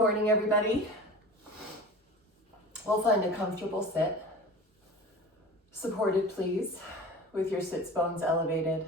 Morning, everybody. We'll find a comfortable sit. Supported, please, with your sits bones elevated.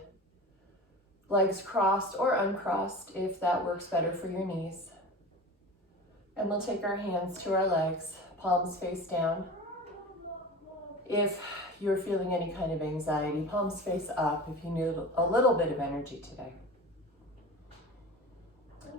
Legs crossed or uncrossed if that works better for your knees. And we'll take our hands to our legs, palms face down. If you're feeling any kind of anxiety, palms face up if you need a little bit of energy today.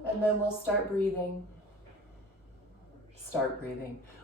And then we'll start breathing.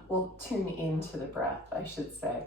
We'll tune into the breath, I should say.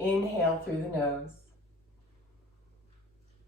Inhale through the nose.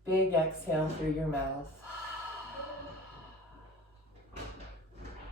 Big exhale through your mouth.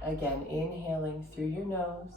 Again, inhaling through your nose.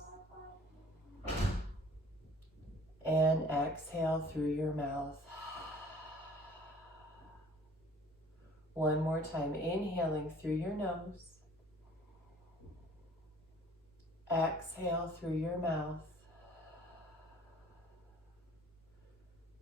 And exhale through your mouth. One more time, inhaling through your nose. Exhale through your mouth.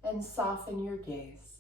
And soften your gaze.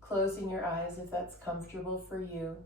Closing your eyes if that's comfortable for you.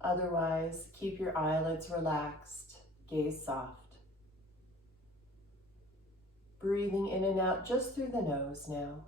Otherwise, keep your eyelids relaxed, gaze soft. Breathing in and out just through the nose now.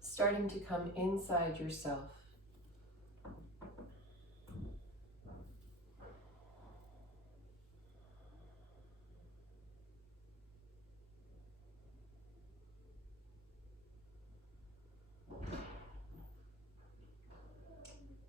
Starting to come inside yourself.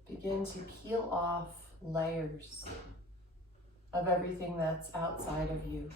Begin to peel off layers of everything that's outside of you.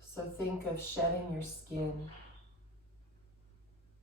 So think of shedding your skin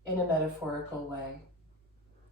in a metaphorical way.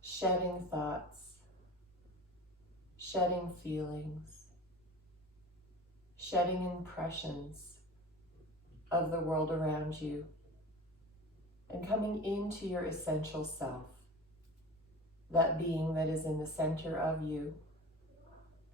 Shedding thoughts, shedding feelings, shedding impressions of the world around you, and coming into your essential self, that being that is in the center of you,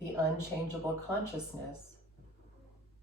the unchangeable consciousness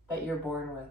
that you're born with.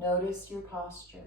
Notice your posture.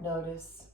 Notice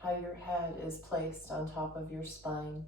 how your head is placed on top of your spine.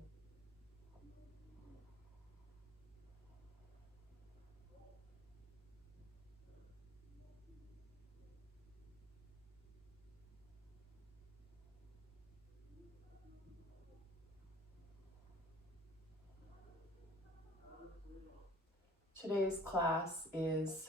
Today's class is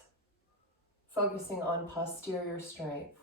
focusing on posterior strength,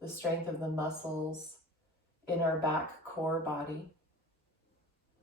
the strength of the muscles in our back core body,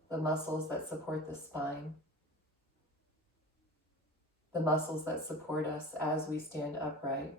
the muscles that support the spine, the muscles that support us as we stand upright.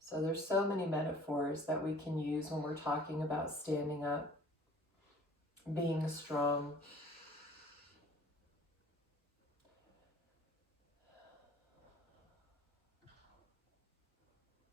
So there's so many metaphors that we can use when we're talking about standing up, being strong.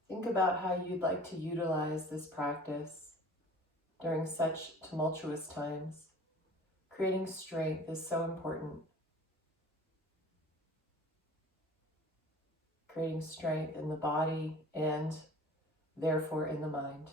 Think about how you'd like to utilize this practice during such tumultuous times. Creating strength is so important. Creating strength in the body and therefore in the mind.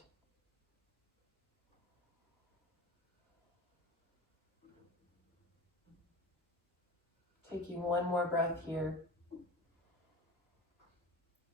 Taking one more breath here.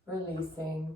Releasing.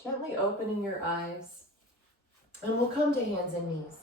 Gently opening your eyes. And we'll come to hands and knees.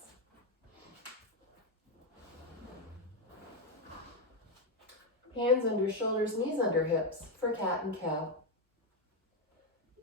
Hands under shoulders, knees under hips for cat and cow.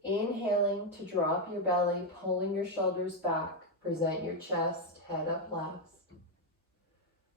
Inhaling to drop your belly, pulling your shoulders back. Present your chest, head up last.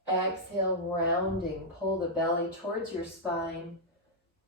Exhale, rounding. Pull the belly towards your spine.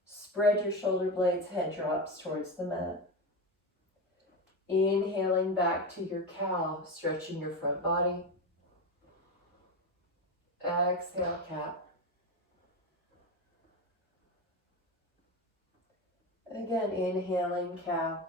Spread your shoulder blades, head drops towards the mat. Inhaling back to your cow, stretching your front body. Exhale, cat. Again, inhaling, cow.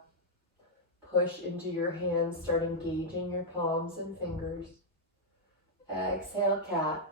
Push into your hands, start engaging your palms and fingers. Exhale, cat.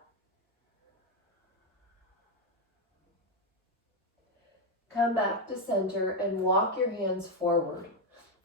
Come back to center and walk your hands forward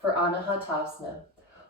for Anahatasana,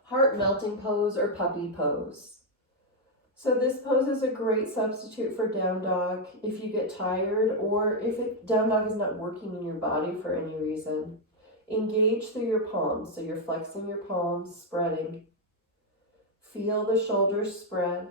heart melting pose or puppy pose. So this pose is a great substitute for down dog if you get tired or if down dog is not working in your body for any reason. Engage through your palms, so you're flexing your palms, spreading. Feel the shoulders spread.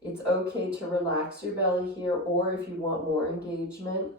It's okay to relax your belly here, or if you want more engagement,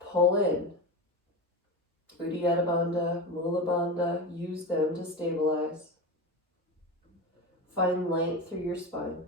pull in. Uddiyana Bandha, Mula Bandha, use them to stabilize. Find length through your spine.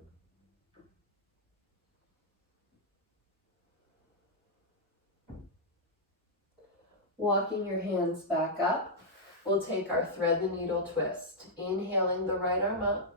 Walking your hands back up, we'll take our thread the needle twist. Inhaling the right arm up.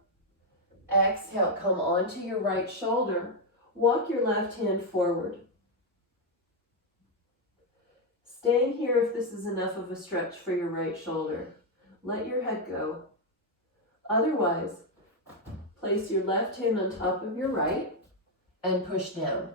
Exhale, come onto your right shoulder. Walk your left hand forward. Staying here if this is enough of a stretch for your right shoulder. Let your head go. Otherwise, place your left hand on top of your right and push down.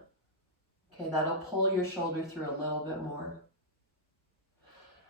Okay, that'll pull your shoulder through a little bit more.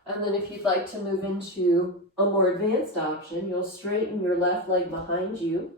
And then if you'd like to move into a more advanced option, you'll straighten your left leg behind you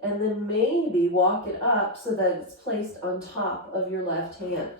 and then maybe walk it up so that it's placed on top of your left hand.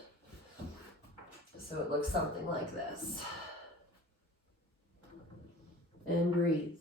So it looks something like this. And breathe.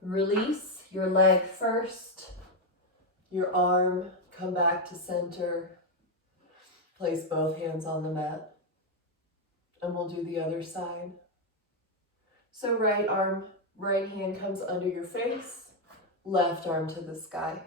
Release your leg first, your arm, come back to center. Place both hands on the mat. And we'll do the other side. So right arm, right hand comes under your face, left arm to the sky.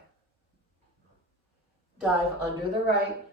Dive under the right,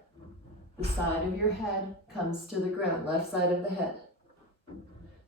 the side of your head comes to the ground, left side of the head.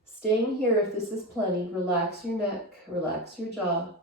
Staying here, if this is plenty, relax your neck, relax your jaw.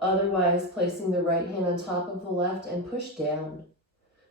Otherwise, placing the right hand on top of the left and push down,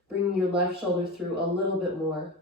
bringing your left shoulder through a little bit more.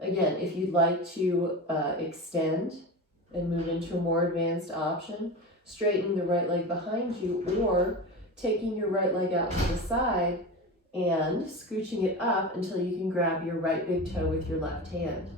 Again, if you'd like to extend and move into a more advanced option, straightening the right leg behind you or taking your right leg out to the side and scooching it up until you can grab your right big toe with your left hand.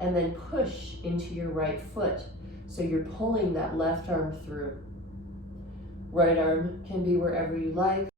And then push into your right foot. So you're pulling that left arm through. Right arm can be wherever you like,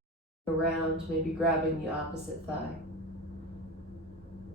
around, maybe grabbing the opposite thigh.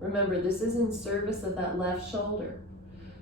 Remember, this is in service of that left shoulder.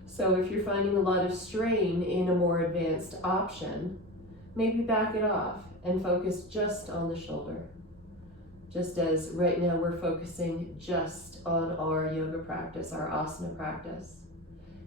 So if you're finding a lot of strain in a more advanced option, maybe back it off and focus just on the shoulder. Just as right now we're focusing just on our yoga practice, our asana practice.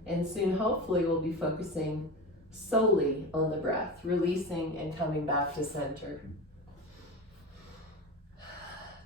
And soon, hopefully, we'll be focusing solely on the breath, releasing and coming back to center.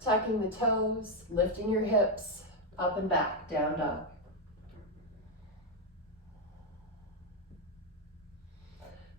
Tucking the toes, lifting your hips, up and back, down dog.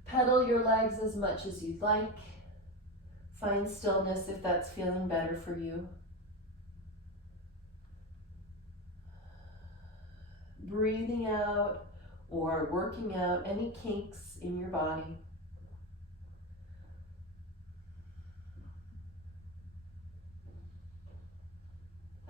Pedal your legs as much as you'd like. Find stillness if that's feeling better for you. Breathing out or working out any kinks in your body.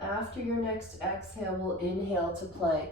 After your next exhale, we'll inhale to plank.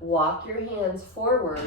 Walk your hands forward,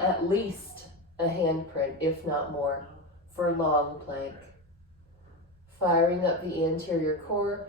at least a handprint, if not more, for long plank. Firing up the anterior core,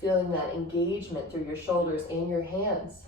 feeling that engagement through your shoulders and your hands.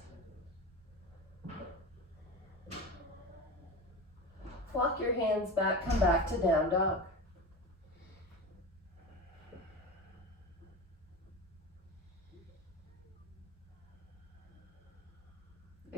Walk your hands back, come back to down dog.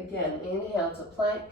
Again, inhale to plank.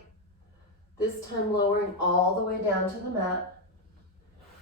This time lowering all the way down to the mat.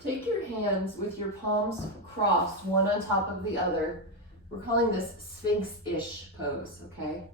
Take your hands with your palms crossed, one on top of the other. We're calling this Sphinx-ish pose, okay?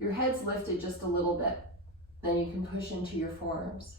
Your head's lifted just a little bit. Then you can push into your forearms.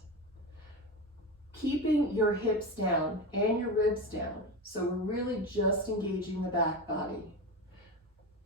Keeping your hips down and your ribs down. So we're really just engaging the back body.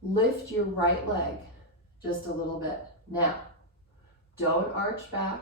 Lift your right leg just a little bit. Now, don't arch back.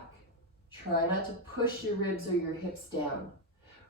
Try not to push your ribs or your hips down.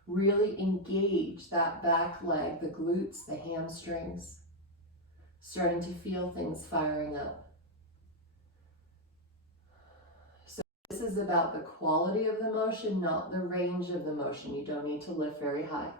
Really engage that back leg, the glutes, the hamstrings. Starting to feel things firing up. So this is about the quality of the motion, not the range of the motion. You don't need to lift very high.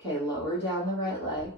Okay, lower down the right leg.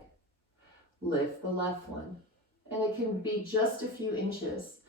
Lift the left one. And it can be just a few inches.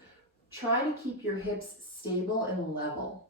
Try to keep your hips stable and level.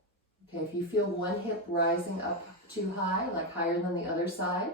Okay, if you feel one hip rising up too high, like higher than the other side,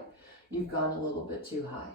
you've gone a little bit too high.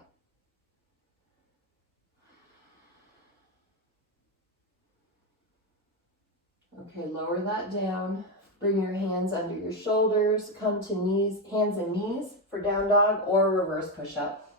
Okay, lower that down. Bring your hands under your shoulders. Come to knees, hands and knees for down dog or reverse push-up.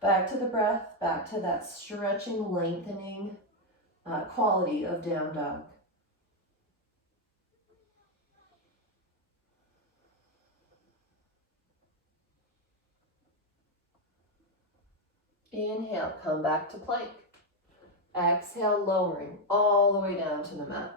Back to the breath, back to that stretching, lengthening quality of down dog. Inhale, come back to plank. Exhale, lowering all the way down to the mat.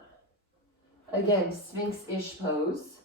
Again, Sphinx-ish pose.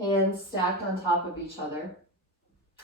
Hands stacked on top of each other.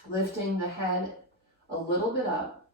Lifting the head a little bit up.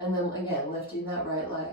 And then again, lifting that right leg.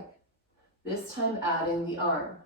This time adding the arm.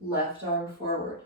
Left arm forward.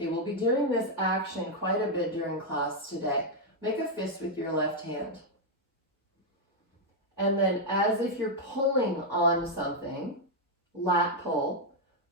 Okay, we'll be doing this action quite a bit during class today. Make a fist with your left hand. And then as if you're pulling on something, lat pull,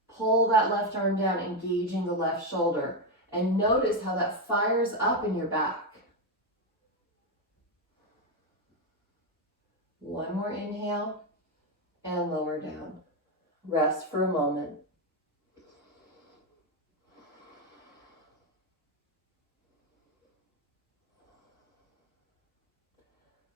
pull that left arm down, engaging the left shoulder. And notice how that fires up in your back. One more inhale and lower down. Rest for a moment.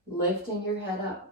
Lifting your head up.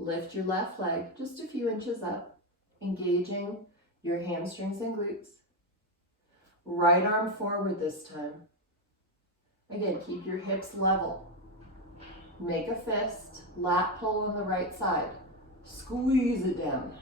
Lift your left leg just a few inches up, engaging your hamstrings and glutes. Right arm forward this time. Again, keep your hips level. Make a fist, lat pull on the right side. Squeeze it down,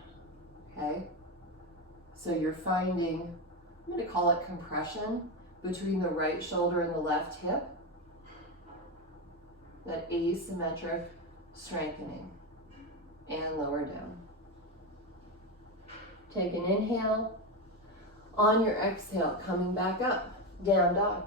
okay? So you're finding, I'm going to call it compression between the right shoulder and the left hip. That asymmetric strengthening. And lower down. Take an inhale. On your exhale, coming back up, down dog.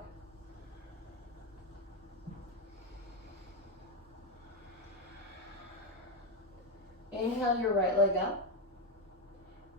Inhale your right leg up.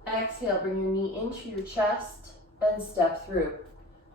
Exhale, bring your knee into your chest and step through.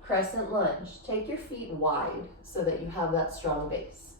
Crescent lunge. Take your feet wide so that you have that strong base.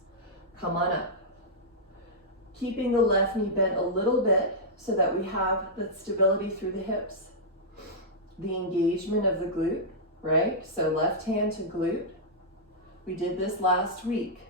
Come on up. Keeping the left knee bent a little bit so that we have the stability through the hips. The engagement of the glute, right? So left hand to glute. We did this last week.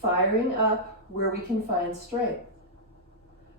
Firing up where we can find strength.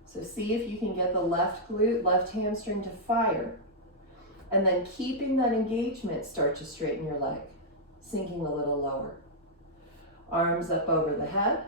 So see if you can get the left glute, left hamstring to fire. And then keeping that engagement, start to straighten your leg. Sinking a little lower. Arms up over the head.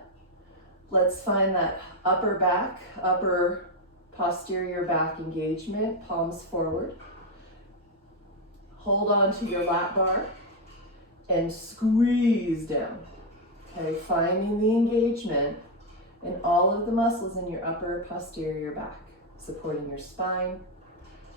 Let's find that upper back, upper posterior back engagement, palms forward. Hold on to your lat bar and squeeze down. Okay, finding the engagement in all of the muscles in your upper posterior back, supporting your spine.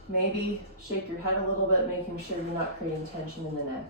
Maybe shake your head a little bit, making sure you're not creating tension in the neck.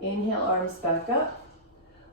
Inhale, arms back up.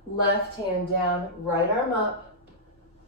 Left hand down, right arm up,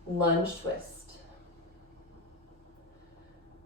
lunge twist.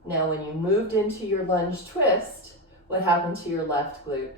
Now when you moved into your lunge twist, what happened to your left glute?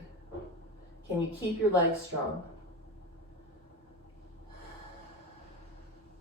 Can you keep your legs strong?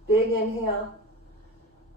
Big inhale,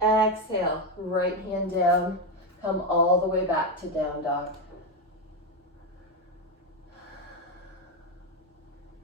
Exhale, right hand down. Come all the way back to down dog.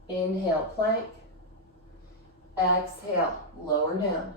Inhale, plank. Exhale, lower down.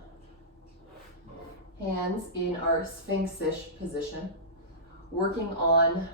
Hands in our Sphinx-ish position. Working on,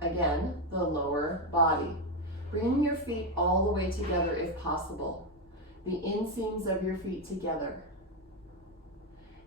again, the lower body. Bringing your feet all the way together if possible. The inseams of your feet together.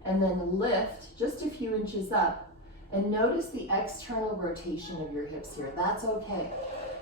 And then lift just a few inches up. And notice the external rotation of your hips here. That's okay.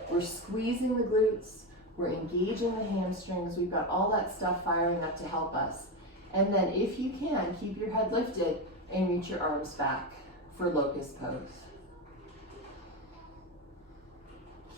We're squeezing the glutes. We're engaging the hamstrings. We've got all that stuff firing up to help us. And then if you can, keep your head lifted and reach your arms back for locust pose.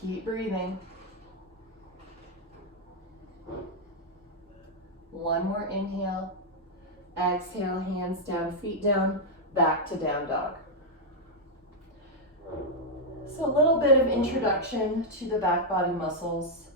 Keep breathing. One more inhale. Exhale, hands down, feet down, back to down dog. So a little bit of introduction to the back body muscles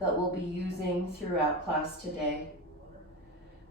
that we'll be using throughout class today.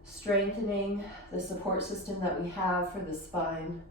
Strengthening the support system that we have for the spine,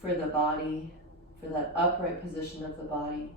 for the body, for that upright position of the body.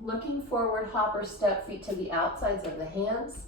Looking forward, hop or step, feet to the outsides of the hands,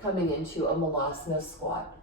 coming into a Malasana squat.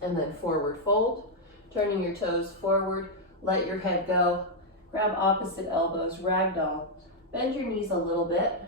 And then forward fold, turning your toes forward, let your head go, grab opposite elbows, ragdoll, bend your knees a little bit,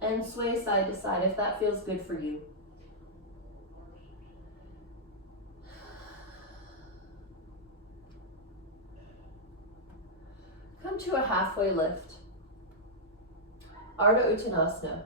and sway side to side if that feels good for you. Come to a halfway lift. Ardha Uttanasana.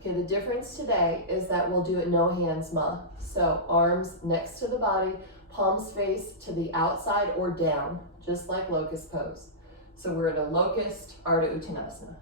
Okay, the difference today is that we'll do it no hands, ma. So arms next to the body, palms face to the outside or down, just like locust pose. So we're in a locust, Ardha Uttanasana.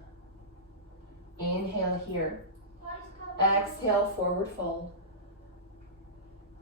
Inhale here. Exhale, forward fold.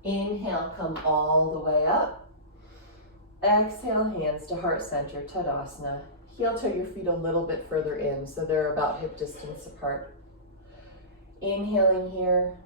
Inhale, come all the way up. Exhale, hands to heart center, Tadasana. Heel toe your feet a little bit further in, so they're about hip distance apart. Inhaling here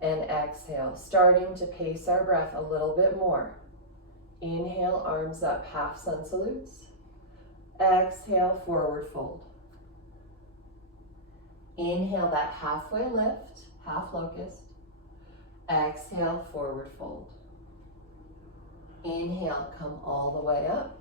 and exhale, starting to pace our breath a little bit more. Inhale, arms up, half sun salutes. Exhale, forward fold. Inhale that halfway lift, half locust. Exhale, forward fold. Inhale, come all the way up.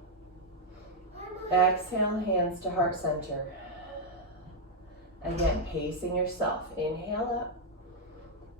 Exhale, hands to heart center. Again, pacing yourself. Inhale up.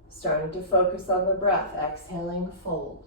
Starting to focus on the breath. Exhaling, fold.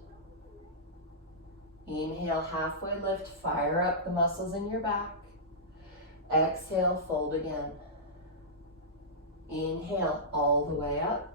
Inhale, halfway lift. Fire up the muscles in your back. Exhale, fold again. Inhale, all the way up.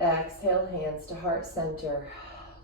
Exhale, hands to heart center.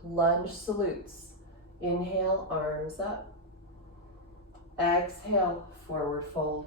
Lunge salutes. Inhale, arms up. Exhale, forward fold.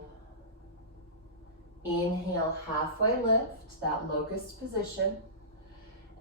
Inhale, halfway lift, that locust position.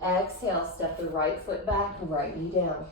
Exhale, step the right foot back, right knee down.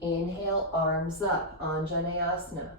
Inhale, arms up, Anjaneyasana.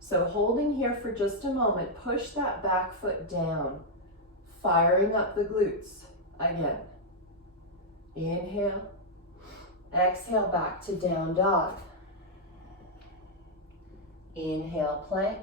So holding here for just a moment, push that back foot down, firing up the glutes. Again. Inhale. Exhale, back to down dog. Inhale, plank.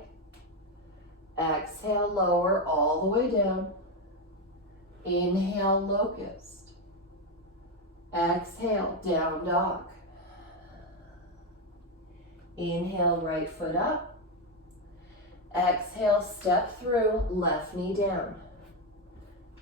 Exhale, lower all the way down. Inhale, locust. Exhale, down dog. Inhale, right foot up. Exhale, step through, left knee down.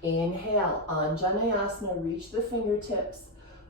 Inhale, Anjaneyasana, reach the fingertips.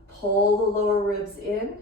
Pull the lower ribs in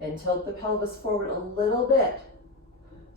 and tilt the pelvis forward a little bit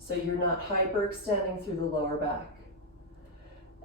so you're not hyperextending through the lower back.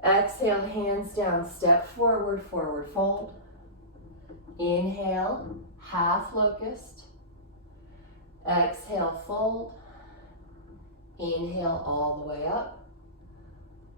Exhale, hands down, step forward, forward fold. Inhale, half locust. Exhale, fold. Inhale, all the way up.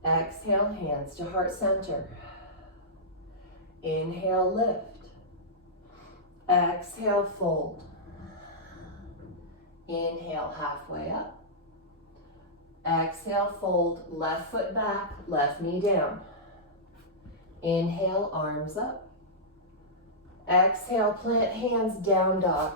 Exhale, hands to heart center. Inhale, lift. Exhale, fold. Inhale, halfway up. Exhale, fold, left foot back, left knee down. Inhale, arms up. Exhale, plant hands, down dog.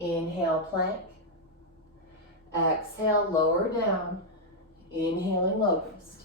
Inhale, plank. Exhale, lower down. Inhaling, locust.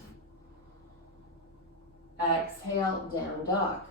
Exhale, down dog.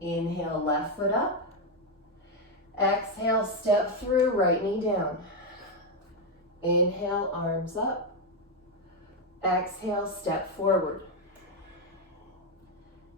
Inhale, left foot up. Exhale, step through, right knee down. Inhale, arms up. Exhale, step forward.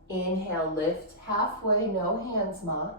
Inhale, lift halfway, no hands, ma.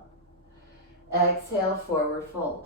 Exhale, forward fold.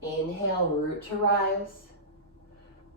Inhale, root to rise.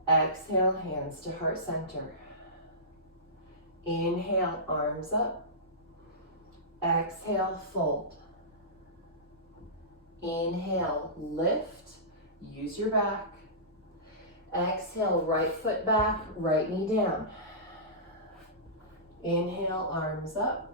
Exhale, hands to heart center. Inhale, arms up. Exhale, fold. Inhale, lift, use your back. Exhale, right foot back, right knee down. Inhale, arms up.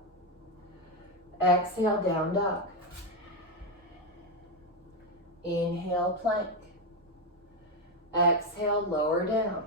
Exhale, down dog. Inhale, plank. Exhale, lower down.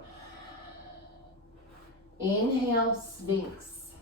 Inhale, Sphinx.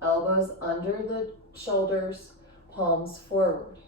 Elbows under the shoulders, palms forward.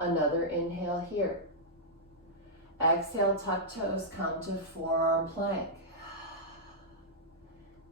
Another inhale here. Exhale, tuck toes, come to forearm plank.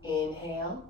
Inhale.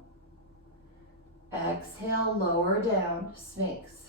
Exhale, lower down, Sphinx.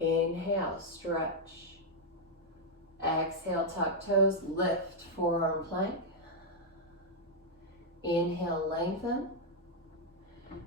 Inhale, stretch. Exhale, tuck toes, lift, forearm plank. Inhale, lengthen.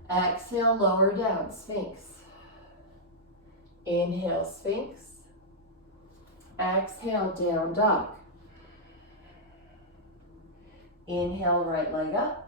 Exhale, lower down, Sphinx. Inhale, Sphinx. Exhale, down dog. Inhale, right leg up.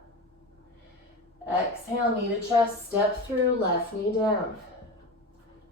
Exhale, knee to chest, step through, left knee down.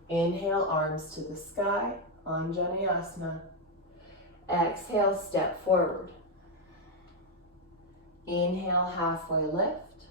Inhale, arms to the sky, Anjaneyasana. Exhale, step forward. Inhale, halfway lift.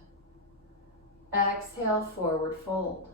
Exhale, forward fold.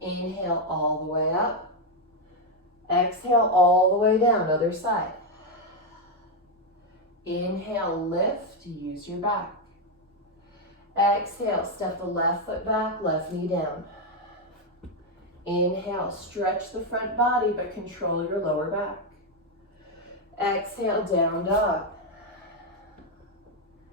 Inhale, all the way up. Exhale, all the way down, other side. Inhale, lift, use your back. Exhale, step the left foot back, left knee down. Inhale, stretch the front body, but control your lower back. Exhale, down dog.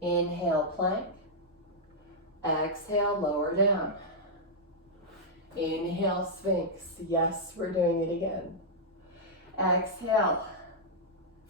Inhale, plank. Exhale, lower down. Inhale, Sphinx. Yes, we're doing it again. Exhale,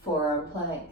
forearm plank.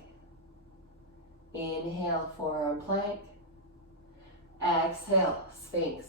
Inhale, forearm plank. Exhale, Sphinx.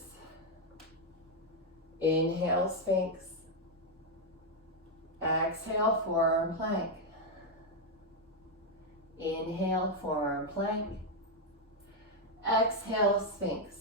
Inhale, Sphinx. Exhale, forearm plank. Inhale, forearm plank. Exhale, Sphinx.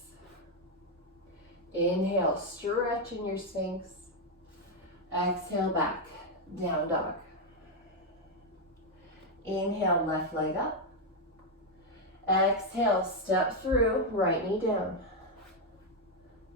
Inhale, stretch in your Sphinx. Exhale, back, down dog. Inhale, left leg up. Exhale, step through, right knee down.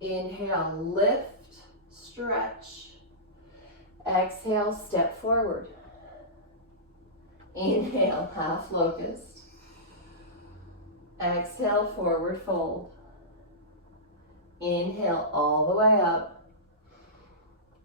Inhale, lift, stretch. Exhale, step forward. Inhale, half locust. Exhale, forward fold. Inhale, all the way up.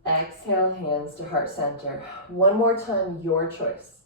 Exhale, hands to heart center. One more time, your choice.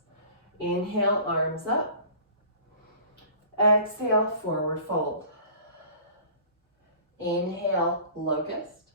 Inhale, arms up. Exhale, forward fold. Inhale, locust.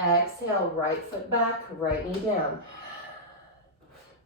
Exhale, right foot back, right knee down.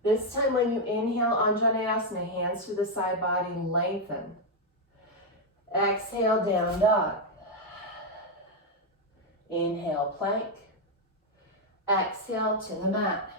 This time when you inhale, Anjaneyasana, hands to the side body, lengthen. Exhale, down dog. Inhale, plank. Exhale to the mat.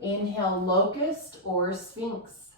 Inhale, locust or Sphinx.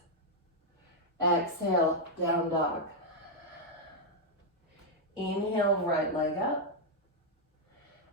Exhale, down dog. Inhale, right leg up.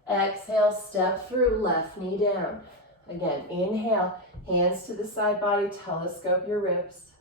Exhale, step through, left knee down. Again, inhale, hands to the side body, telescope your ribs.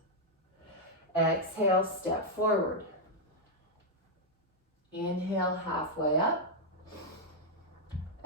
Exhale, step forward. Inhale, halfway up.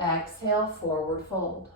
Exhale, forward fold.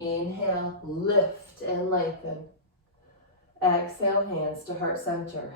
Inhale, lift and lengthen. Exhale, hands to heart center.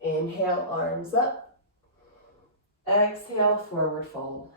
Inhale, arms up. Exhale, forward fold.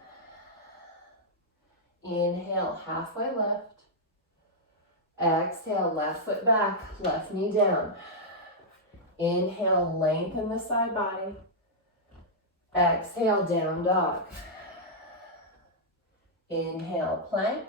Inhale, halfway left. Exhale, left foot back, left knee down. Inhale, lengthen the side body. Exhale, down dog. Inhale, plank.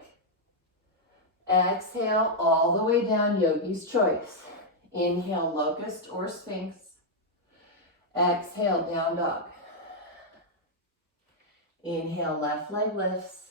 Exhale, all the way down, yogi's choice. Inhale, locust or sphinx. Exhale, down dog. Inhale, left leg lifts.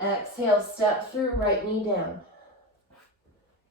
Exhale, step through, right knee down.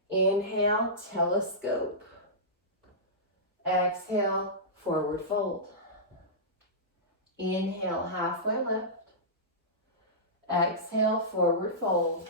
Inhale, telescope. Exhale, forward fold. Inhale, halfway lift. Exhale, forward fold.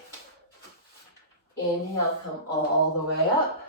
Inhale, come all the way up.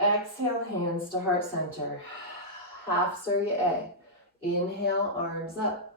Exhale, hands to heart center. Half Surya A. Inhale, arms up.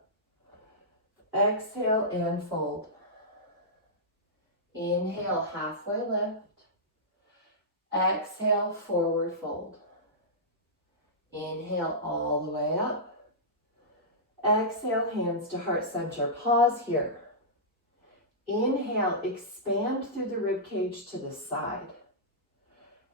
Exhale and fold. Inhale, halfway lift. Exhale, forward fold. Inhale all the way up. Exhale, hands to heart center. Pause here. Inhale, expand through the rib cage to the side.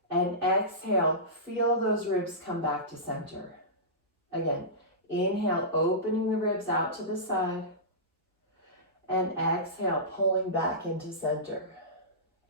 And exhale, feel those ribs come back to center. Again, inhale, opening the ribs out to the side. And exhale, pulling back into center.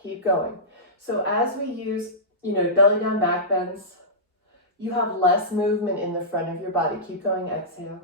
Keep going. So as we use, belly down back bends, you have less movement in the front of your body. Keep going, exhale.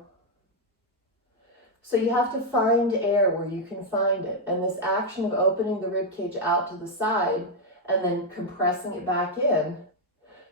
So you have to find air where you can find it. And this action of opening the rib cage out to the side and then compressing it back in,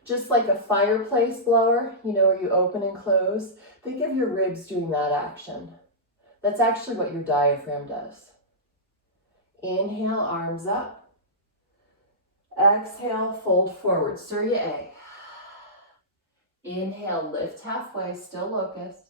just like a fireplace blower, where you open and close, think of your ribs doing that action. That's actually what your diaphragm does. Inhale, arms up. Exhale, fold forward, Surya A. Inhale, lift halfway, still locust.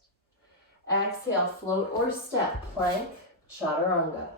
Exhale, float or step, plank, chaturanga.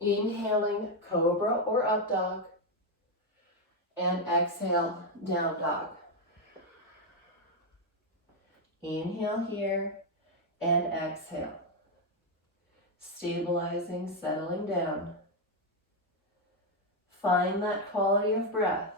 Inhaling, cobra or up dog. And exhale, down dog. Inhale here and exhale. Stabilizing, settling down. Find that quality of breath.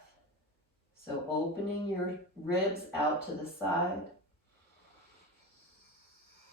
So opening your ribs out to the side.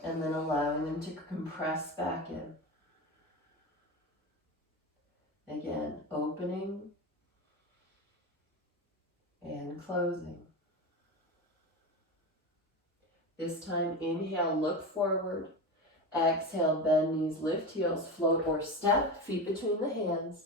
And then allowing them to compress back in. Again, opening and closing. This time, inhale, look forward. Exhale, bend knees, lift heels, float or step, feet between the hands.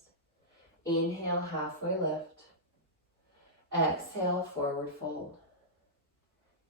Inhale, halfway lift. Exhale, forward fold.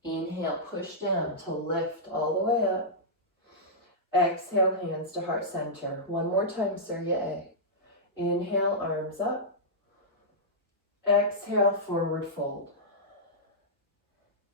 Inhale, push down to lift all the way up. Exhale, hands to heart center. One more time, Surya A. Inhale, arms up. Exhale, forward fold.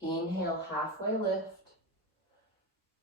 Inhale, halfway lift.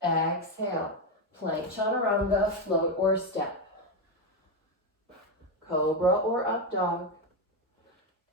Exhale, plank chaturanga, float or step. Cobra or up dog.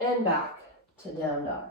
And back to down dog.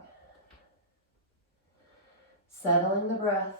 Settling the breath,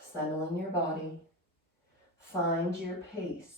settling your body. Find your pace.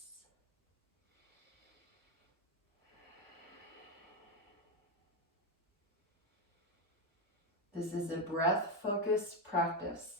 This is a breath-focused practice.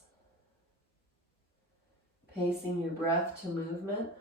Pacing your breath to movement,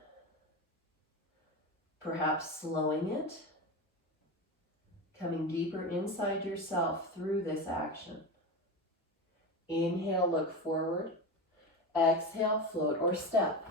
perhaps slowing it, coming deeper inside yourself through this action. Inhale, look forward. Exhale, float or step.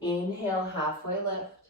Inhale, halfway lift.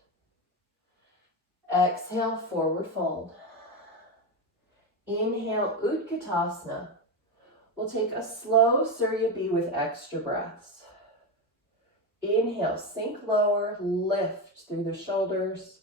Exhale, forward fold. Inhale, Utkatasana. We'll take a slow Surya B with extra breaths. Inhale, sink lower, lift through the shoulders,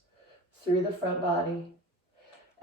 through the front body.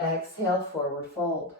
Exhale, forward fold.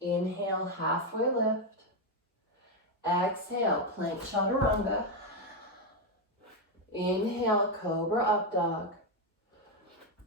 Inhale, halfway lift. Exhale, plank chaturanga. Inhale, cobra up dog.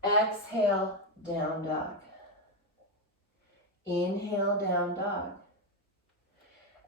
Exhale, down dog. Inhale, down dog.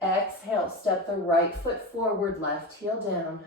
Exhale, step the right foot forward, left heel down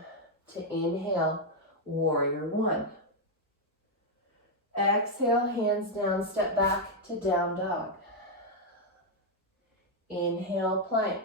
to inhale, warrior one. Exhale, hands down, step back to down dog. Inhale, plank.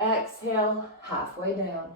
Exhale, halfway down.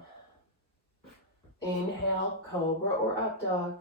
Inhale, cobra or up dog.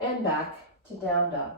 And back to down dog.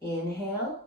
Inhale.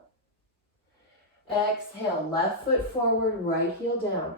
Exhale, left foot forward, right heel down.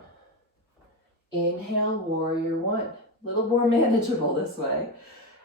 Inhale, warrior one. A little more manageable this way.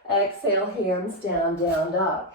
Exhale, hands down, down dog.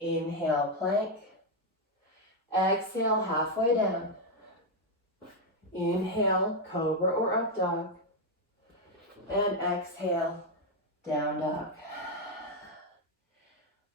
Inhale, plank. Exhale, halfway down. Inhale, cobra or up dog. And exhale, down dog.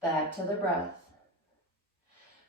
Back to the breath.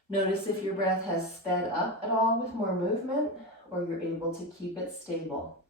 Notice if your breath has sped up at all with more movement, or you're able to keep it stable.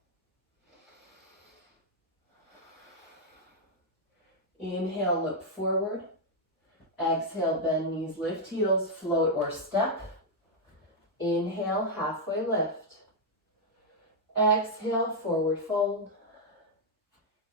Inhale, look forward. Exhale, bend knees, lift heels, float or step. Inhale, halfway lift. Exhale, forward fold.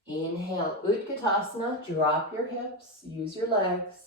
Inhale, Utkatasana, drop your hips, use your legs.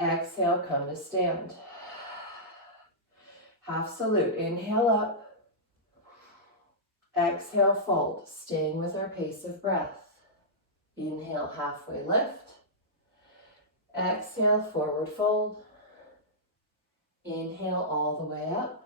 Exhale, come to stand. Half salute, inhale up. Exhale, fold, staying with our pace of breath. Inhale, halfway lift. Exhale, forward fold. Inhale all the way up.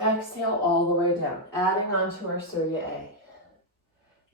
Exhale all the way down, adding on to our Surya A.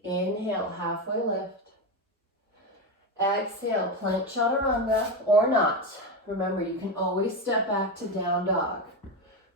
Inhale, halfway lift. Exhale, plank chaturanga or not. Remember, you can always step back to down dog.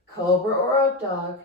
Cobra or up dog.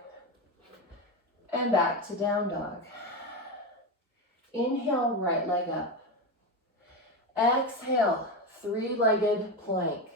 And back to down dog. Inhale, right leg up. Exhale, three-legged plank.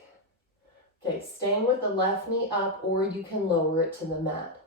Okay, staying with the left knee up, or you can lower it to the mat.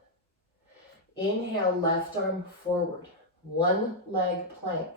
Inhale, left arm forward. One leg plank.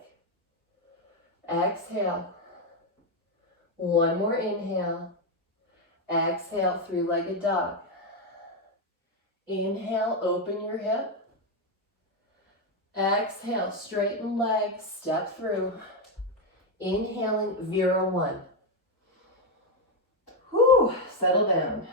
Exhale. One more inhale. Exhale, three-legged dog. Inhale, open your hip. Exhale, straighten leg, step through. Inhaling, Vira one. Whew, settle down.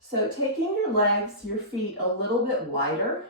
So taking your legs, your feet a little bit wider,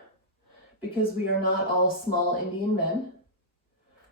because we are not all small Indian men.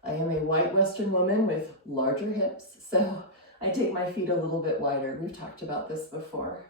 I am a white Western woman with larger hips, so I take my feet a little bit wider. We've talked about this before.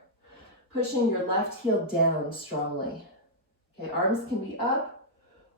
Pushing your left heel down strongly. Okay, arms can be up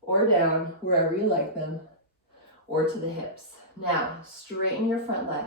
or down, wherever you like them, or to the hips. Now, straighten your front leg.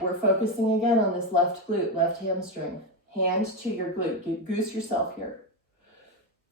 We're focusing again on this left glute, left hamstring. Hand to your glute. Goose yourself here.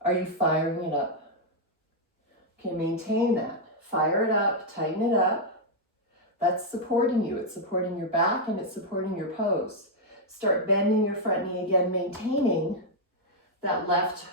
Are you firing it up? Okay, maintain that. Fire it up, tighten it up. That's supporting you. It's supporting your back and it's supporting your pose. Start bending your front knee again, maintaining that left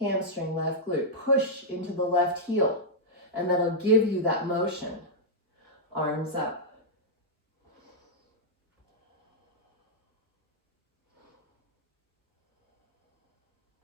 hamstring, left glute. Push into the left heel, and that'll give you that motion. Arms up.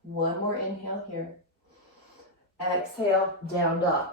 One more inhale here. Exhale, down dog.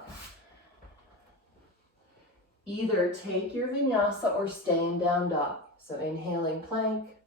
Either take your vinyasa or stay in down dog. So inhaling plank,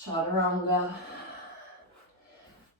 chaturanga.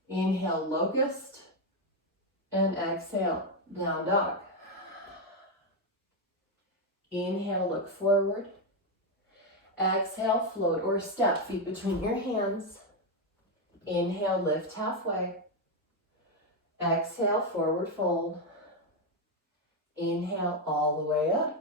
Inhale, locust. And exhale, down dog. Inhale, look forward. Exhale, float or step, feet between your hands. Inhale, lift halfway. Exhale, forward fold. Inhale all the way up.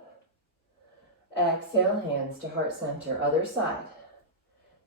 Exhale, hands to heart center. Other side.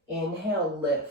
Inhale, lift.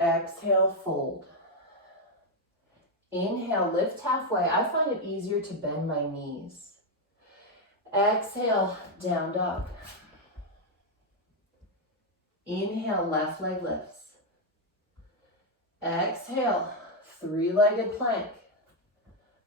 Exhale, fold. Inhale, lift halfway. I find it easier to bend my knees. Exhale, down dog. Inhale, left leg lifts. Exhale, three-legged plank.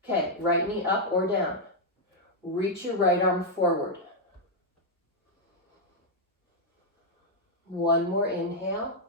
Okay, right knee up or down. Reach your right arm forward. One more inhale.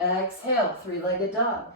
Exhale, three-legged dog.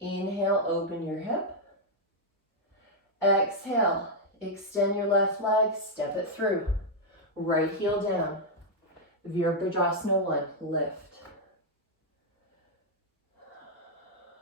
Inhale, open your hip. Exhale, extend your left leg, step it through. Right heel down. Virabhadrasana 1, lift.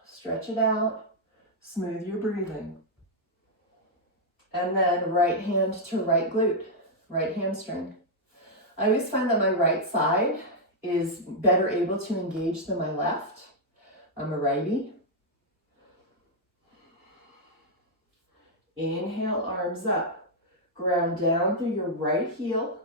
Stretch it out, smooth your breathing. And then right hand to right glute, right hamstring. I always find that my right side is better able to engage than my left. I'm a righty. Inhale, arms up. Ground down through your right heel.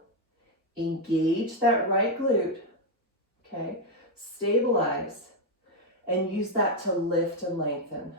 Engage that right glute. Okay, stabilize. And use that to lift and lengthen.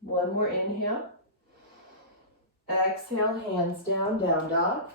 One more inhale. Exhale, hands down, down dog.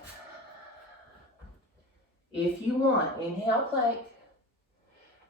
If you want, inhale, plank.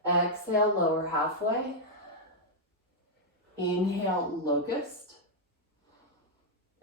Exhale, lower halfway. Inhale, locust.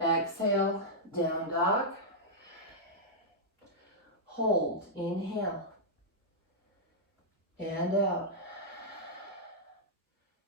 Exhale, down dog. Hold, inhale. And out.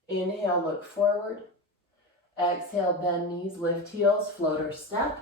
Inhale, look forward. Exhale, bend knees, lift heels, floater step.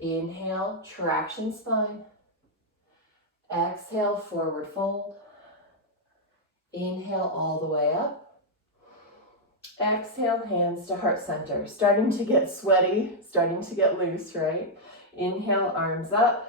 Inhale, traction spine. Exhale, forward fold. Inhale all the way up. Exhale, hands to heart center. Starting to get sweaty, starting to get loose, right? Inhale, arms up.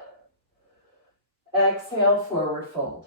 Exhale, forward fold.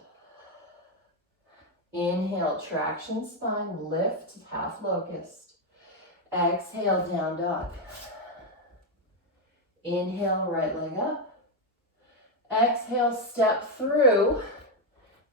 Inhale, traction spine, lift, half locust. Exhale, down dog. Inhale, right leg up. Exhale, step through.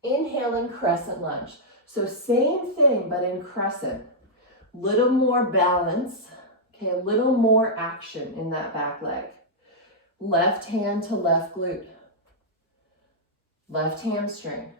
Inhale in crescent lunge. So same thing, but in crescent. Little more balance, okay, a little more action in that back leg. Left hand to left glute. Left hamstring.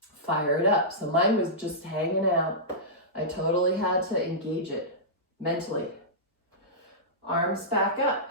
Fire it up. So mine was just hanging out. I totally had to engage it mentally. Arms back up.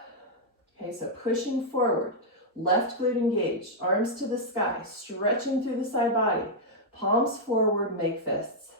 Okay, so pushing forward. Left glute engaged. Arms to the sky. Stretching through the side body. Palms forward, make fists.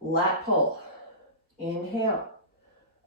Lat pull. Inhale.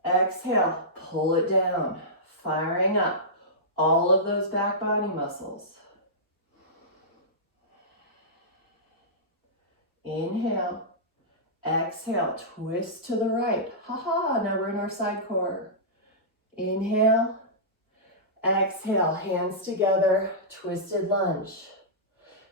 Exhale. Pull it down. Firing up all of those back body muscles. Inhale. Exhale. Twist to the right. Ha-ha. Now we're in our side core. Inhale. Exhale. Hands together. Twisted lunge.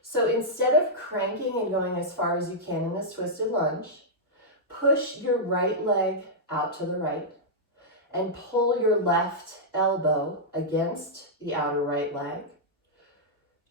So instead of cranking and going as far as you can in this twisted lunge, push your right leg out to the right and pull your left elbow against the outer right leg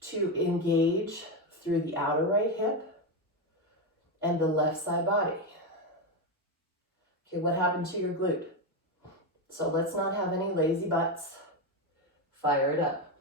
to engage through the outer right hip and the left side body. Okay, what happened to your glute? So let's not have any lazy butts. Fire it up.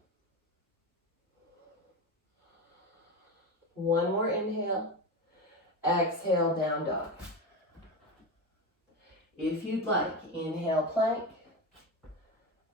One more inhale. Exhale, down dog. If you'd like, inhale, plank.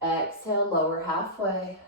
Exhale, lower halfway.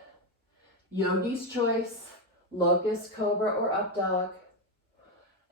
Yogi's choice, locust, cobra, or up dog.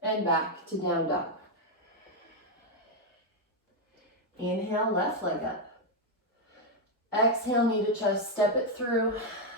And back to down dog. Inhale, left leg up. Exhale, knee to chest, step it through.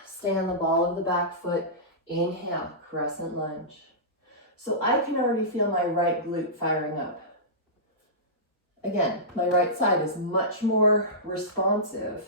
Stay on the ball of the back foot. Inhale, crescent lunge. So I can already feel my right glute firing up. Again, my right side is much more responsive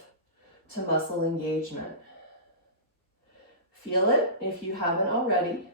to muscle engagement. Feel it if you haven't already.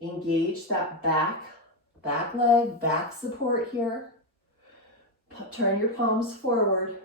Engage that back leg, back support here. Turn your palms forward.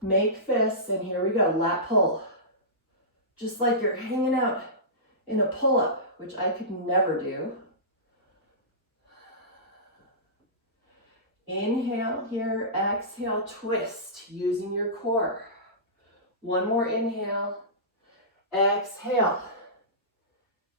Make fists, and here we go, lat pull. Just like you're hanging out in a pull-up, which I could never do. Inhale here, exhale, twist using your core. One more inhale, Exhale,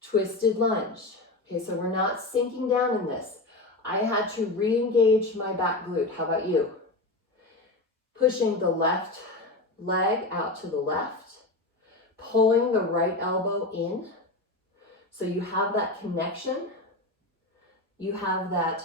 twisted lunge. Okay, so we're not sinking down in this. I had to re-engage my back glute. How about you? Pushing the left leg out to the left, pulling the right elbow in. So you have that connection. You have that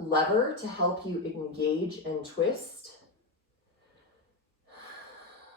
lever to help you engage and twist.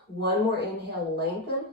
One more inhale, lengthen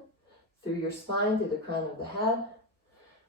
through your spine, through the crown of the head.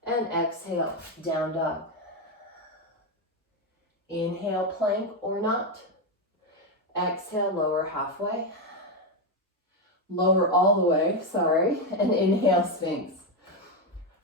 And exhale, down dog. Inhale, plank or not. Exhale, lower halfway. Lower all the way, sorry. And inhale, Sphinx.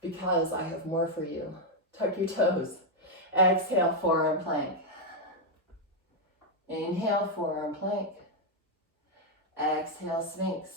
Because I have more for you. Tuck your toes. Exhale, forearm plank. Inhale, forearm plank. Exhale, Sphinx.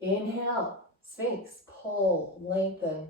Inhale, Sphinx. Pull, lengthen.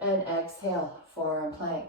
And exhale, forearm plank.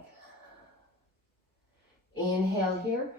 Inhale here.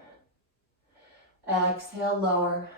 Exhale, lower.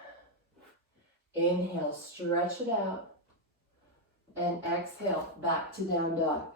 Inhale, stretch it out. And exhale, back to down dog.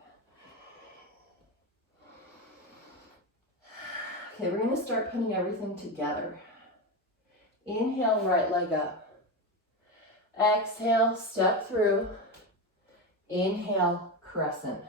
Okay, we're going to start putting everything together. Inhale, right leg up. Exhale, step through. Inhale, crescent.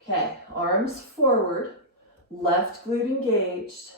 Okay, arms forward, left glute engaged.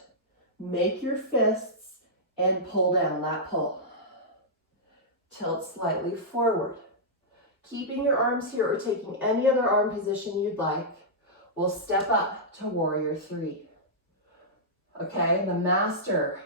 Make your fists and pull down, lat pull. Tilt slightly forward. Keeping your arms here or taking any other arm position you'd like. We'll step up to warrior three. Okay, the master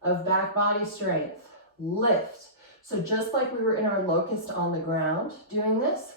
of back body strength, lift. So just like we were in our locust on the ground doing this,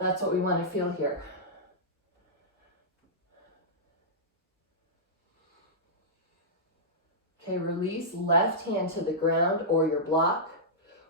that's what we want to feel here. Okay, release left hand to the ground or your block,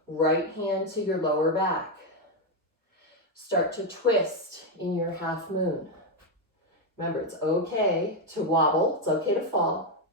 right hand to your lower back. Start to twist in your half moon. Remember, it's okay to wobble, it's okay to fall.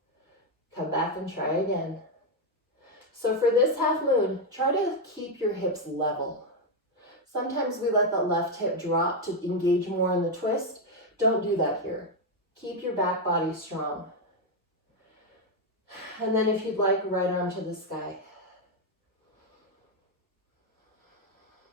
Come back and try again. So for this half moon, try to keep your hips level. Sometimes we let that left hip drop to engage more in the twist. Don't do that here. Keep your back body strong. And then if you'd like, right arm to the sky.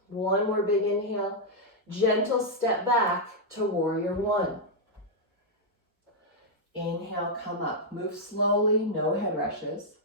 One more big inhale. Gentle step back to warrior one. Inhale, come up. Move slowly, no head rushes.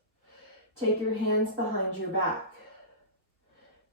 Take your hands behind your back.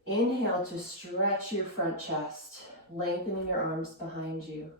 Inhale to stretch your front chest, lengthening your arms behind you.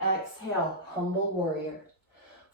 Exhale, humble warrior.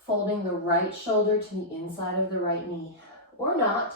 Folding the right shoulder to the inside of the right knee, or not.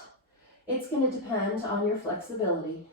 It's going to depend on your flexibility.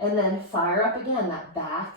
And then fire up again, that back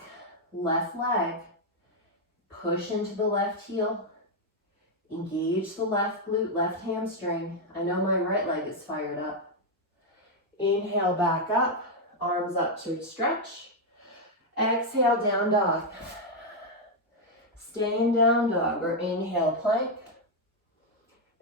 left leg. Push into the left heel. Engage the left glute, left hamstring. I know my right leg is fired up. Inhale, back up, arms up to stretch. Exhale, down dog. Stay in down dog or inhale, plank.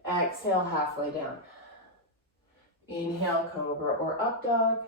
Exhale, halfway down. Inhale, cobra or up dog.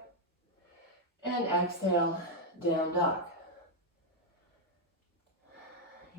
And exhale, down dog.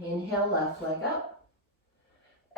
Inhale, left leg up.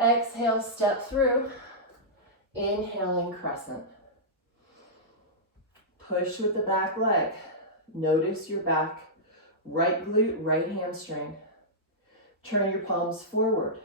Exhale, step through. Inhaling, crescent. Push with the back leg. Notice your back, right glute, right hamstring. Turn your palms forward.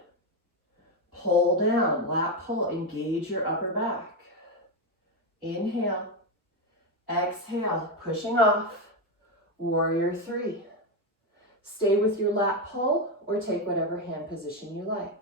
Pull down, lat pull, engage your upper back. Inhale. Exhale, pushing off. Warrior three. Stay with your lat pull or take whatever hand position you like.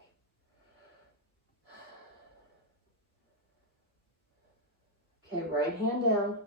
Okay, right hand down,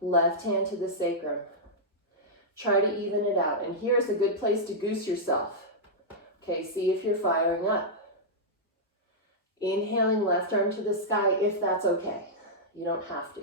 left hand to the sacrum. Try to even it out. And here's a good place to goose yourself. Okay, see if you're firing up. Inhaling left arm to the sky if that's okay. You don't have to.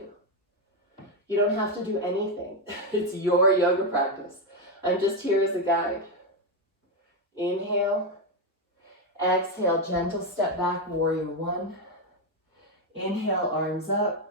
You don't have to do anything. It's your yoga practice. I'm just here as a guide. Inhale. Exhale, gentle step back, warrior one. Inhale, arms up.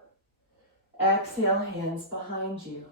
Exhale, hands behind you.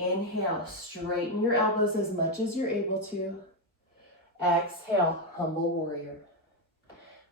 Inhale, straighten your elbows as much as you're able to. Exhale, humble warrior.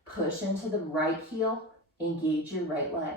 Push into the right heel, engage your right leg.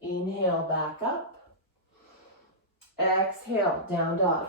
Inhale, back up. Exhale, down dog.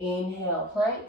Inhale, plank.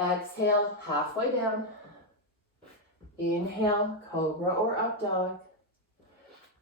Exhale, halfway down. Inhale, cobra or up dog.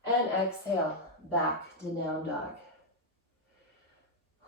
And exhale, back to down dog.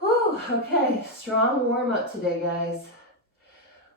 Whew, okay, strong warm up today, guys.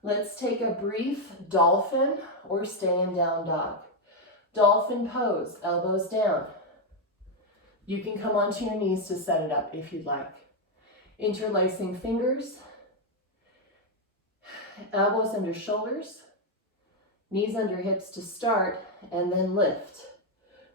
Let's take a brief dolphin or stay in down dog. Dolphin pose, elbows down. You can come onto your knees to set it up if you'd like. Interlacing fingers, elbows under shoulders, knees under hips to start, and then lift.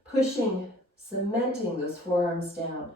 Pushing, cementing those forearms down.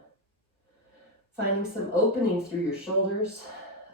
Finding some opening through your shoulders.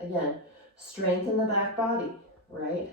Again, strengthen the back body, right?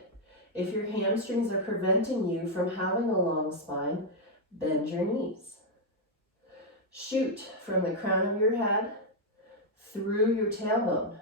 If your hamstrings are preventing you from having a long spine, bend your knees. Shoot from the crown of your head through your tailbone.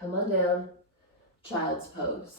Come on down, child's pose.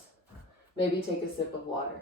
Maybe take a sip of water.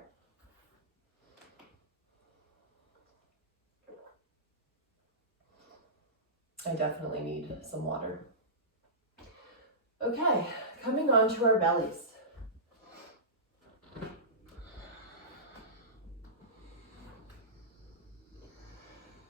I definitely need some water. Okay, coming on to our bellies.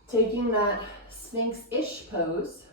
Taking that Sphinx-ish pose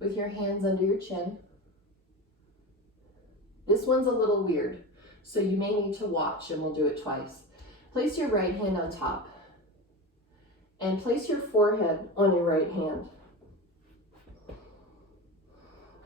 with your hands under your chin. This one's a little weird, so you may need to watch, and we'll do it twice. Place your right hand on top and place your forehead on your right hand.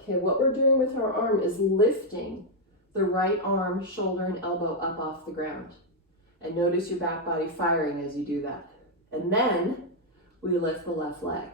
Okay, what we're doing with our arm is lifting the right arm, shoulder, and elbow up off the ground. And notice your back body firing as you do that. And then we lift the left leg.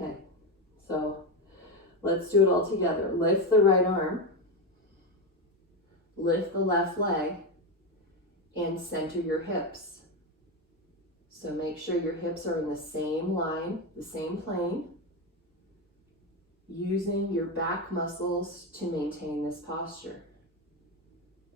Okay, so let's do it all together. Lift the right arm, lift the left leg, and center your hips. So make sure your hips are in the same line, the same plane, using your back muscles to maintain this posture.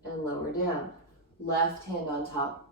And lower down. Left hand on top.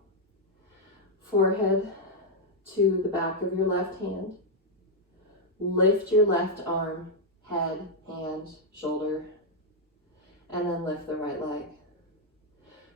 Forehead to the back of your left hand. Lift your left arm, head, hand, shoulder, and then lift the right leg.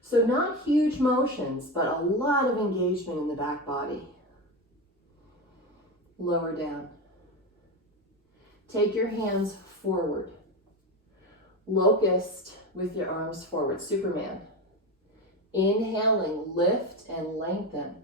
So not huge motions, but a lot of engagement in the back body. Lower down. Take your hands forward. Locust with your arms forward, Superman. Inhaling, lift and lengthen.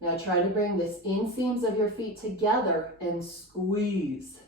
Now try to bring this inseams of your feet together and squeeze.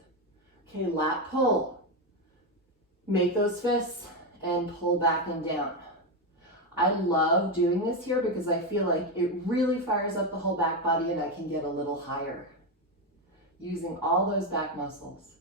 Okay, lat pull. Make those fists and pull back and down. I love doing this here because I feel like it really fires up the whole back body and I can get a little higher. Using all those back muscles.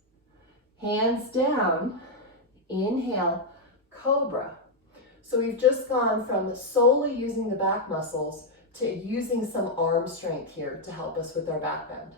Hands down, inhale, cobra. So we've just gone from solely using the back muscles to using some arm strength here to help us with our back bend.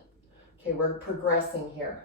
Okay, we're progressing here.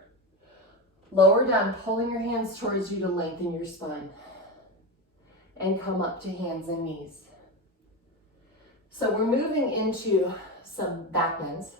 Lower down, pulling your hands towards you to lengthen your spine. And come up to hands and knees. So we're moving into some back bends,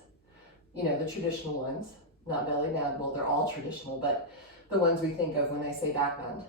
you know, the traditional ones, not belly down. Well, they're all traditional, but the ones we think of when I say back bend.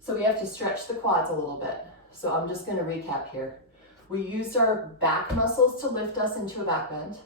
So we have to stretch the quads a little bit. So I'm just going to recap here. We used our back muscles to lift us into a back bend.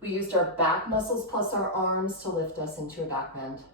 We used our back muscles plus our arms to lift us into a back bend.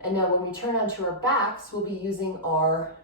And now when we turn onto our backs, we'll be using our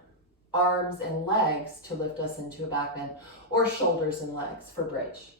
arms and legs to lift us into a back bend, or shoulders and legs for bridge.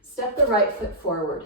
Step the right foot forward.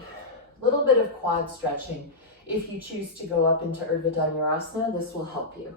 A little bit of quad stretching. If you choose to go up into Urdhva Dhanurasana, this will help you.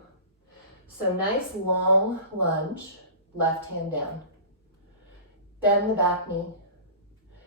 So nice long lunge, left hand down. Bend the back knee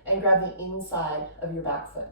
and grab the inside of your back foot.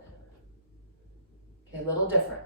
Okay, a little different.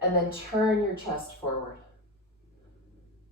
and then turn your chest forward.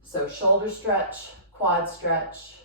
So shoulder stretch, quad stretch.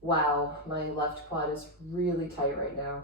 Wow, my left quad is really tight right now.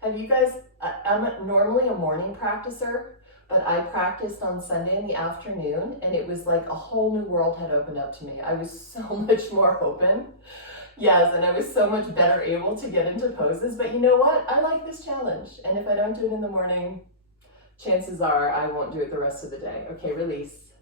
Have you guys, I'm normally a morning practicer, but I practiced on Sunday in the afternoon, and it was like a whole new world had opened up to me. I was so much more open. Yes, and I was so much better able to get into poses, but you know what? I like this challenge, and if I don't do it in the morning, chances are I won't do it the rest of the day. Okay, release.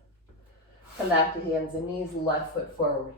Come back to hands and knees, left foot forward.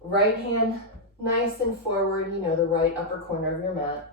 Right hand nice and forward, you know, the right upper corner of your mat.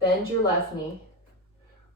Bend your left knee.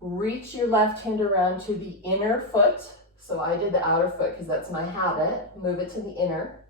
Reach your left hand around to the inner foot. So I did the outer foot because that's my habit. Move it to the inner.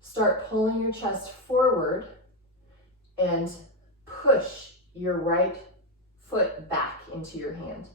Start pulling your chest forward and push your right foot back into your hand.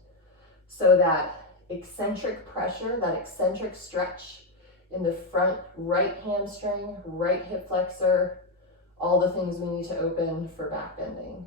So that eccentric pressure, that eccentric stretch in the front right hamstring, right hip flexor, all the things we need to open for back bending.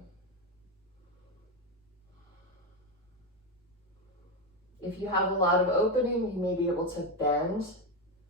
If you have a lot of opening, you may be able to bend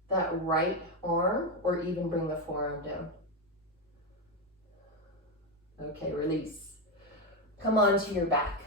that right arm or even bring the forearm down. Okay, release. Come onto your back.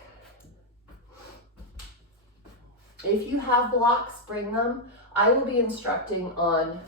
If you have blocks, bring them. I will be instructing on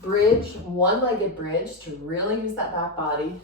bridge, one-legged bridge to really use that back body.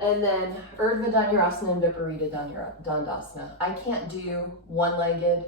And then Urdhva Dhanurasana and Viparita Dandasana. I can't do one-legged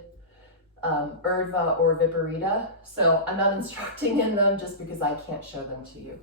Urdhva or Viparita, so I'm not instructing in them just because I can't show them to you.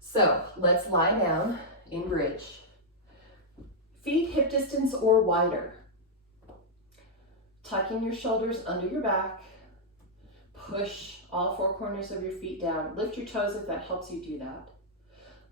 So let's lie down in bridge. Feet hip distance or wider. Tucking your shoulders under your back. Push all four corners of your feet down. Lift your toes if that helps you do that.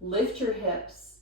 Lift your hips.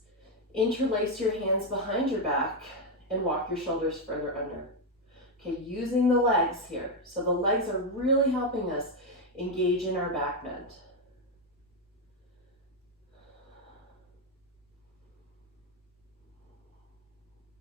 Interlace your hands behind your back and walk your shoulders further under. Okay, using the legs here. So the legs are really helping us engage in our back bend.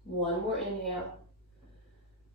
One more inhale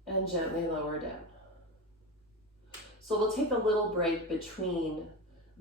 and gently lower down. So we'll take a little break between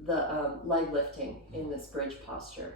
the leg lifting in this bridge posture.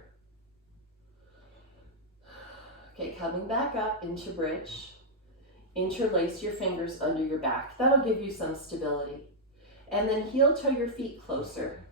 Okay, coming back up into bridge. Interlace your fingers under your back. That'll give you some stability. And then heel toe your feet closer.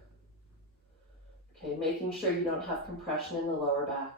Okay, making sure you don't have compression in the lower back.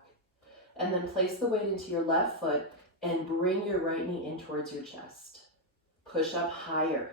And then place the weight into your left foot and bring your right knee in towards your chest. Push up higher.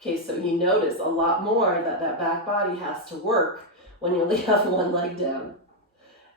Okay, so you notice a lot more that back body has to work when you only have one leg down.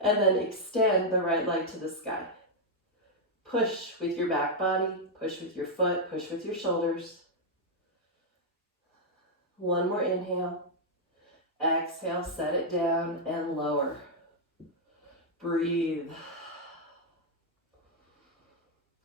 And then extend the right leg to the sky. Push with your back body, push with your foot, push with your shoulders. One more inhale. Exhale, set it down and lower. Breathe.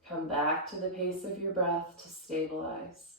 Come back to the pace of your breath to stabilize.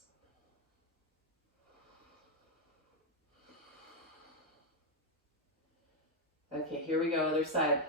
Okay, here we go, other side.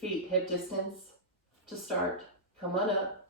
Feet hip distance to start. Come on up.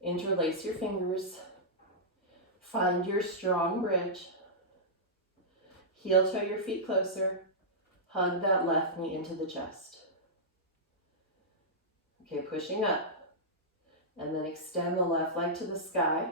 Interlace your fingers. Find your strong bridge. Heel toe your feet closer. Hug that left knee into the chest. Okay, pushing up. And then extend the left leg to the sky.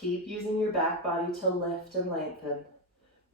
Keep using your back body to lift and lengthen.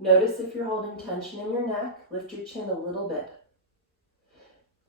Notice if you're holding tension in your neck, lift your chin a little bit.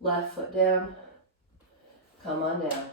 Left foot down. Come on down.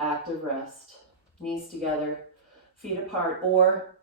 Active rest. Knees together, feet apart, or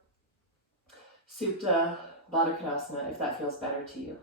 Supta Baddha Konasana if that feels better to you.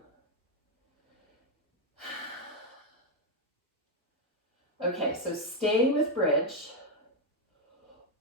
Okay, so staying with bridge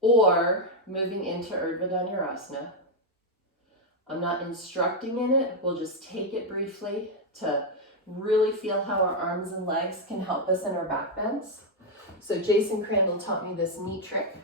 or moving into Urdhva Dhanurasana. I'm not instructing in it. We'll just take it briefly to really feel how our arms and legs can help us in our back bends. So Jason Crandall taught me this neat trick.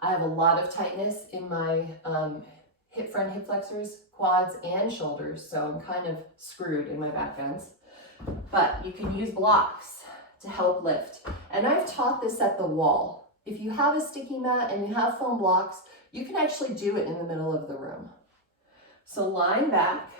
I have a lot of tightness in my front hip flexors, quads, and shoulders, so I'm kind of screwed in my back bends. But you can use blocks to help lift. And I've taught this at the wall. If you have a sticky mat and you have foam blocks, you can actually do it in the middle of the room. So lying back,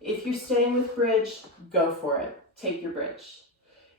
if you're staying with bridge, go for it. Take your bridge.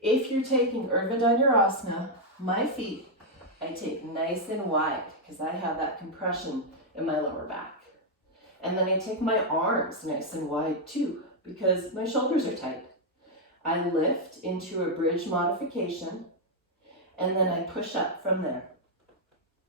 If you're taking Urdhva Dhanurasana, my feet, I take nice and wide because I have that compression in my lower back. And then I take my arms nice and wide too because my shoulders are tight. I lift into a bridge modification and then I push up from there.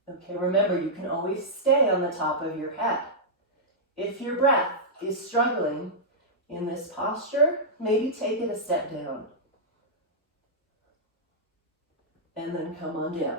Okay, remember you can always stay on the top of your head. If your breath is struggling in this posture, maybe take it a step down. And then come on down.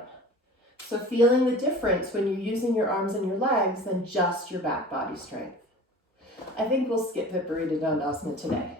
So feeling the difference when you're using your arms and your legs than just your back body strength. I think we'll skip Viparita Dandasana today.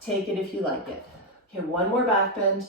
Take it if you like it. Okay, one more back bend.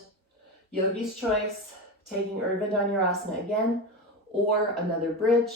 Yogi's choice, taking Urdhva Dhanurasana again, or another bridge,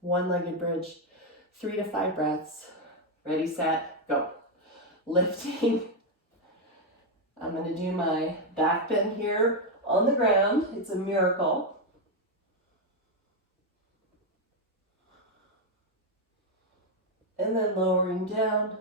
one-legged bridge, 3 to 5 breaths. Ready, set, go. Lifting. I'm going to do my back bend here on the ground. It's a miracle. And then lowering down,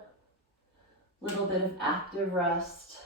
little bit of active rest.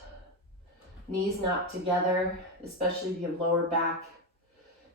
Knees not together, especially if you have lower back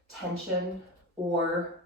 tension or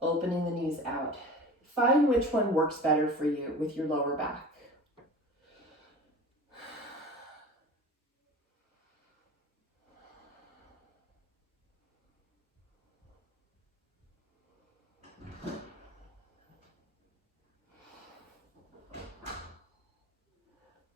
opening the knees out. Find which one works better for you with your lower back.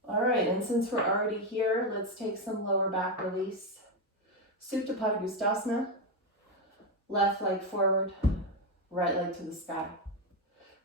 All right, and since we're already here, let's take some lower back release. Supta Padangusthasana. Left leg forward, right leg to the sky.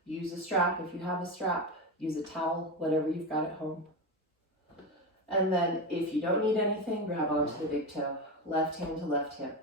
Use a strap if you have a strap. Use a towel, whatever you've got at home. And then if you don't need anything, grab onto the big toe. Left hand to left hip.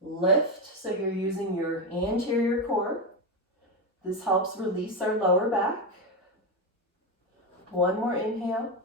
Lift, so you're using your anterior core. This helps release our lower back. One more inhale.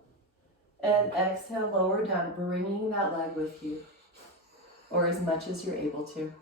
And exhale, lower down, bringing that leg with you. Or as much as you're able to.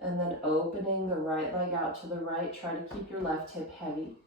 And then opening the right leg out to the right. Try to keep your left hip heavy.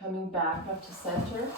Coming back up to center.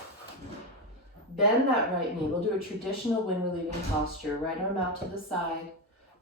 Bend that right knee. We'll do a traditional wind relieving posture. Right arm out to the side.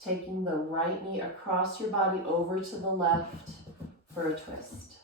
Taking the right knee across your body over to the left for a twist.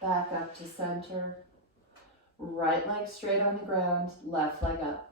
Back up to center. Right leg straight on the ground, left leg up.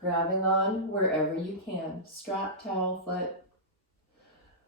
Grabbing on wherever you can. Strap, towel, foot.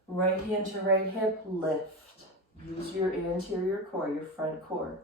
Right hand to right hip, lift. Use your anterior core, your front core.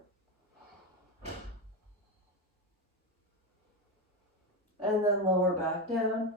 And then lower back down.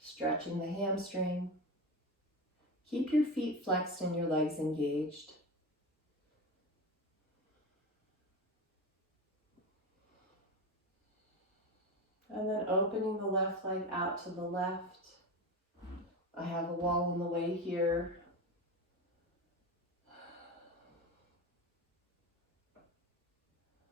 Stretching the hamstring. Keep your feet flexed and your legs engaged. And then opening the left leg out to the left. I have a wall in the way here.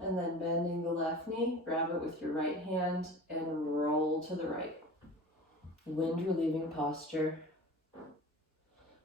And then bending the left knee, grab it with your right hand and roll to the right. Wind relieving posture.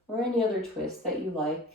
Or any other twist that you like.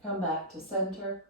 Come back to center.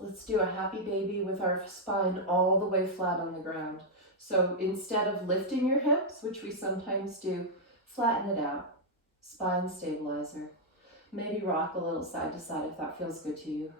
Let's do a happy baby with our spine all the way flat on the ground. So instead of lifting your hips, which we sometimes do, flatten it out. spine stabilizer. Maybe rock a little side to side if that feels good to you.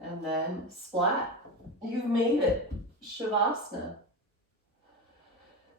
And then splat. You've made it. Shavasana.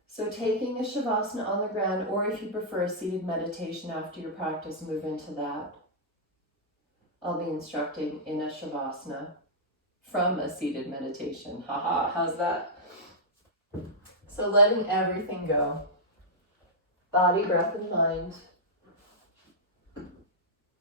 So taking a Shavasana on the ground, or if you prefer a seated meditation after your practice, move into that. I'll be instructing in a Shavasana from a seated meditation. Haha, how's that? So letting everything go. Body, breath, and mind.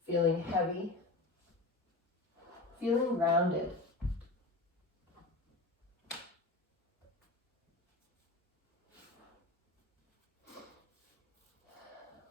Feeling heavy. Feeling grounded.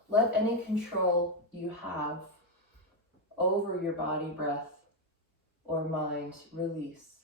Let any control you have over your body, breath, or mind release.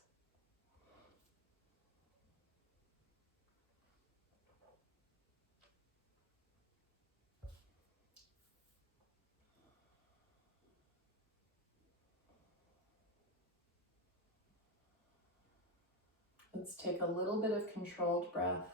Let's take a little bit of controlled breath,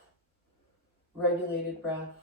regulated breath,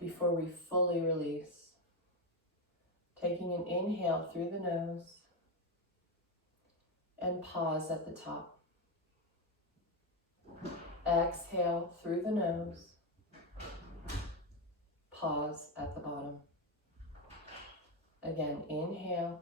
before we fully release. Taking an inhale through the nose and pause at the top. Exhale through the nose, pause at the bottom. Again, inhale,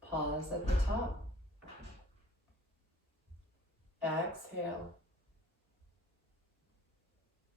pause at the top. Exhale,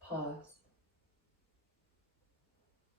pause.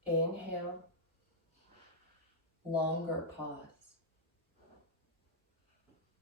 Inhale, longer pause.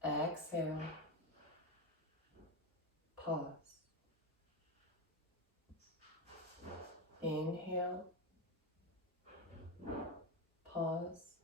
Exhale, pause. Inhale, pause.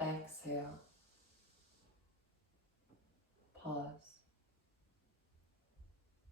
Exhale, pause.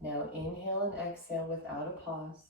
Now inhale and exhale without a pause.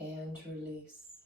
And release.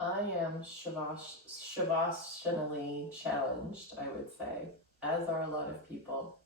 I am Shavasana-ly challenged, I would say, as are a lot of people.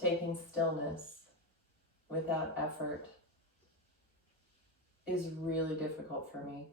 Taking stillness without effort is really difficult for me.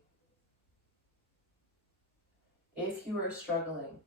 If you are struggling,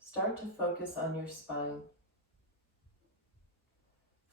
start to focus on your spine.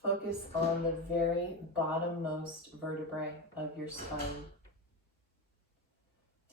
Focus on the very bottommost vertebrae of your spine.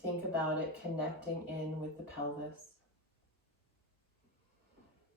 Think about it connecting in with the pelvis.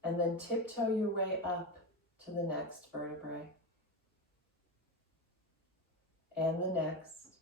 And then tiptoe your way up to the next vertebrae. And the next.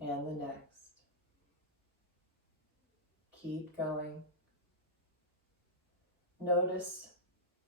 And the next. Keep going. Notice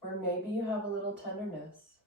where maybe you have a little tenderness.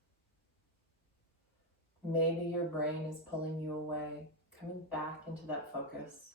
Maybe your brain is pulling you away, coming back into that focus.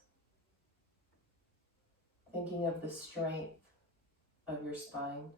Thinking of the strength of your spine,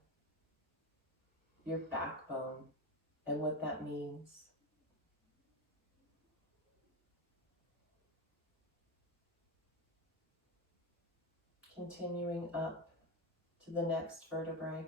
your backbone, and what that means. Continuing up to the next vertebrae.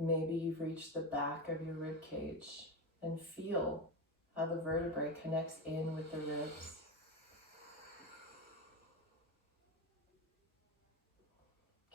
Maybe you've reached the back of your rib cage and feel how the vertebrae connects in with the ribs.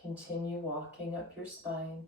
Continue walking up your spine,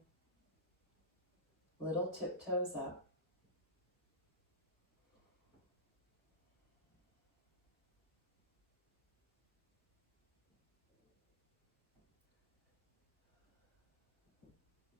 little tiptoes up.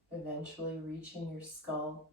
Eventually reaching your skull,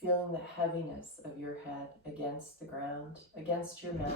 feeling the heaviness of your head against the ground, against your mat.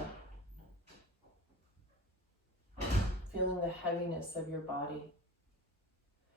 Feeling the heaviness of your body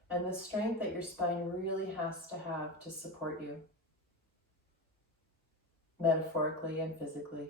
and the strength that your spine really has to have to support you, metaphorically and physically.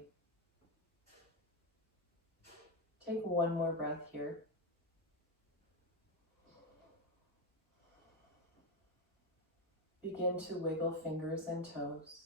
Take one more breath here. Begin to wiggle fingers and toes.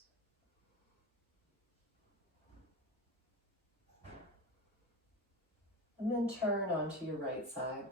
And then turn onto your right side.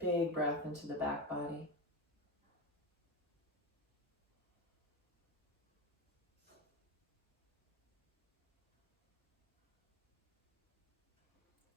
Big breath into the back body.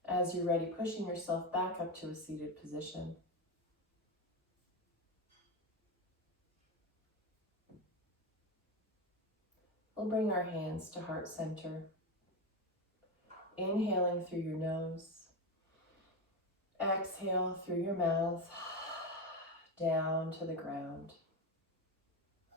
As you're ready, pushing yourself back up to a seated position. We'll bring our hands to heart center. Inhaling through your nose. Exhale through your mouth, down to the ground.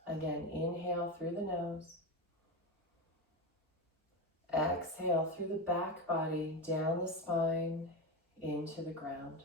Again, inhale through the nose. Exhale through the back body, down the spine, into the ground.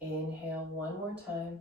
Inhale one more time.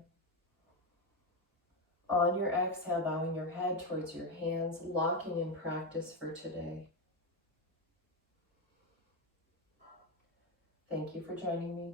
On your exhale, bowing your head towards your hands, locking in practice for today. Thank you for joining me.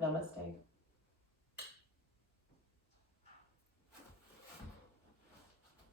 Namaste.